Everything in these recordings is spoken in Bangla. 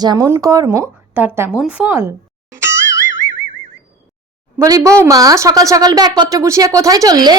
যেমন কর্ম তার তেমন ফল। বলি বৌমা, সকাল সকাল ব্যাগপত্র গুছিয়ে কোথায় চললে?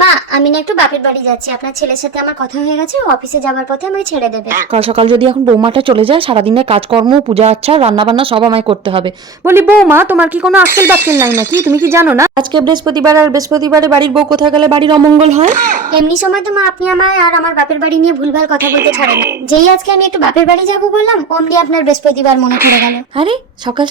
মা, আমি না একটু বাপের বাড়ি যাচ্ছি। আপনার ছেলের সাথে আমার কথা হয়ে গেছে, ও অফিসে যাবার পথে আমাকে ছেড়ে দেবে। সকাল সকাল যদি এখন বৌমাটা চলে যায়, সারাদিনের কাজকর্ম, পূজা আচ্ছা, রান্না বান্না সব আমায় করতে হবে। বলি বৌমা, তোমার কি কোনো আক্কেল বাক্কেল নাই নাকি? তুমি কি জানো না আজকে বৃহস্পতিবার, আর বৃহস্পতিবারে বাড়ির বউ কোথায় গেলে বাড়ির অমঙ্গল হয়? এমনি সময় তো মা আপনি আমায় আর আমার বাপের বাড়ি নিয়ে ভুলভাল কথা বলতে ছাড়েন না। যেই আজকে আমি একটু বাপের বাড়ি যাবো বললাম, অমনি আপনার বৃহস্পতিবার মনে পড়ে গেল। আরে সকাল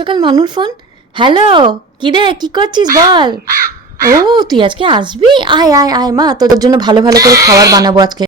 সকাল মানুর ফোন। হ্যালো, কি রে, কি করছিস বল? ও তুই আজকে আসবি? আয় আয় আয় মা, তোর জন্য ভালো ভালো করে খাবার বানাবো আজকে।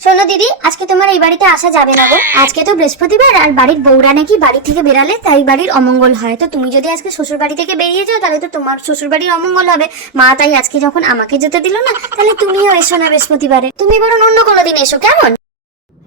শোনো দিদি, আজকে তোমার এই বাড়িতে আসা যাবে না গো। আজকে তো বৃহস্পতিবার, আর বাড়ির বউরা নাকি বাড়ি থেকে বেরালে তাই বাড়ির অমঙ্গল হয়। তো তুমি যদি আজকে শ্বশুর বাড়ি থেকে বেরিয়ে যাও, তাহলে তো তোমার শ্বশুর বাড়ির অমঙ্গল হবে। মা তাই আজকে যখন আমাকে যেতে দিল না, তাহলে তুমিও এসো না বৃহস্পতিবারে। তুমি বরং অন্য কোনো দিন এসো, কেমন?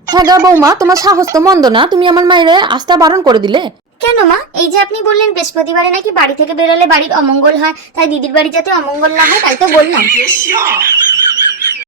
হ্যাঁ গা বৌমা, তোমার সাহস তো মন্দ না, তুমি আমার মায়ের আসতে বারণ করে দিলে। কেন মা? এই যে আপনি বললেন বৃহস্পতিবারে নাকি বাড়ি থেকে বেরোলে বাড়ির অমঙ্গল হয়, তাই দিদির বাড়ি যাতে অমঙ্গল না হয় তাই তো বললাম।